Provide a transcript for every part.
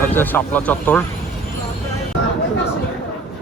হচ্ছে শাপলা চত্বর।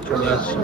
চলে আসছে।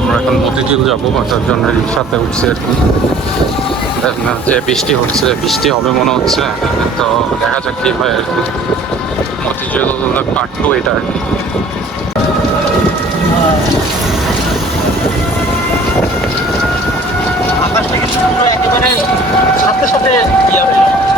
আমরা এখন মতিঝিল যাবো, বাসার জন্য রিক্সাতে উঠছি আর কি। যে বৃষ্টি হচ্ছে, বৃষ্টি হবে মনে হচ্ছে, তো দেখা যাক কি হয় আর কি। মতিঝিল পার্ট 2 এটা আর কি।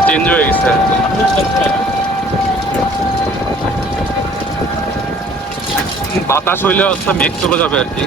চেঞ্জ হয়ে গেছে, বাতাস হইলে হচ্ছে মেঘ চলে যাবে আর কি।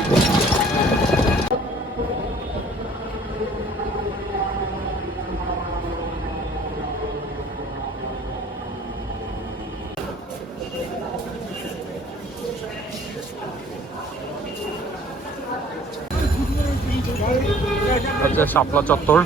হচ্ছে শাপলা চত্বর।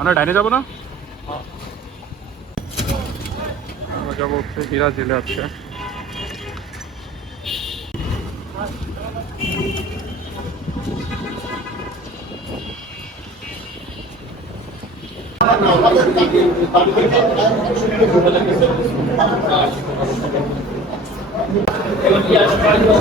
আমরা ডাইনে যাবো না, আমরা যাবো হচ্ছে হীরা জেলে আছে।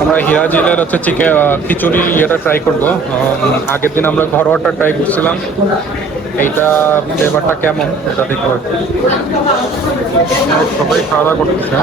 আমরা হীরা জেলের হচ্ছে খিচুড়ি ইয়েটা ট্রাই করবো। আগের দিন আমরা ঘরোয়াটা ট্রাই করছিলাম, এইটা ফ্লেভারটা কেমন এটা দেখবো আর কি। সবাই খাওয়া দাওয়া করতেছে।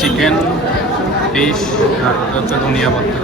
চিকেন, ফিশ, আর হচ্ছে ধনিয়া পাতা,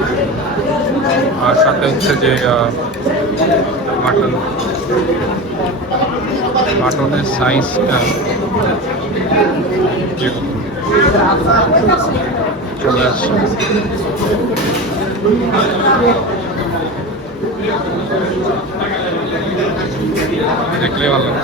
আর সাথে হচ্ছে যে মাটন। মাটনের সাইজটা চলে আসছে। দেখলে ভালো লাগে।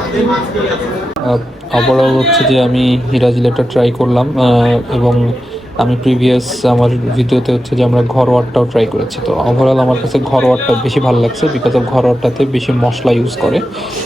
ওভারঅল হচ্ছে যে আমি হীরা জিলেটা ট্রাই করলাম, এবং আমি প্রিভিয়াস আমার ভিডিওতে হচ্ছে যে আমরা ঘরোয়ারটাও ট্রাই করেছি। তো ওভারঅল আমার কাছে ঘরোয়ারটা বেশি ভালো লাগছে, বিকজ অফ ঘরোয়ারটাতে বেশি মশলা ইউজ করে,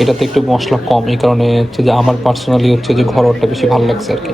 এটাতে একটু মশলা কম। এই কারণে হচ্ছে যে আমার পার্সোনালি হচ্ছে যে ঘরোয়ারটা বেশি ভালো লাগছে আর কি।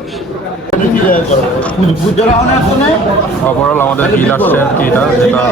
ওভারঅল আমাদের বিল আসছে আর কি, এটা যেটা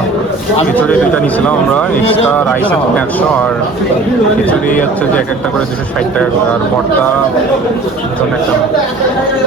খিচুড়ি দুইটা নিয়েছিলাম আমরা, এক্সট্রা রাইস হচ্ছে 100, আর খিচুড়ি হচ্ছে যে এক একটা করে 260 টাকা করে, আর ভর্তা জন্য একটা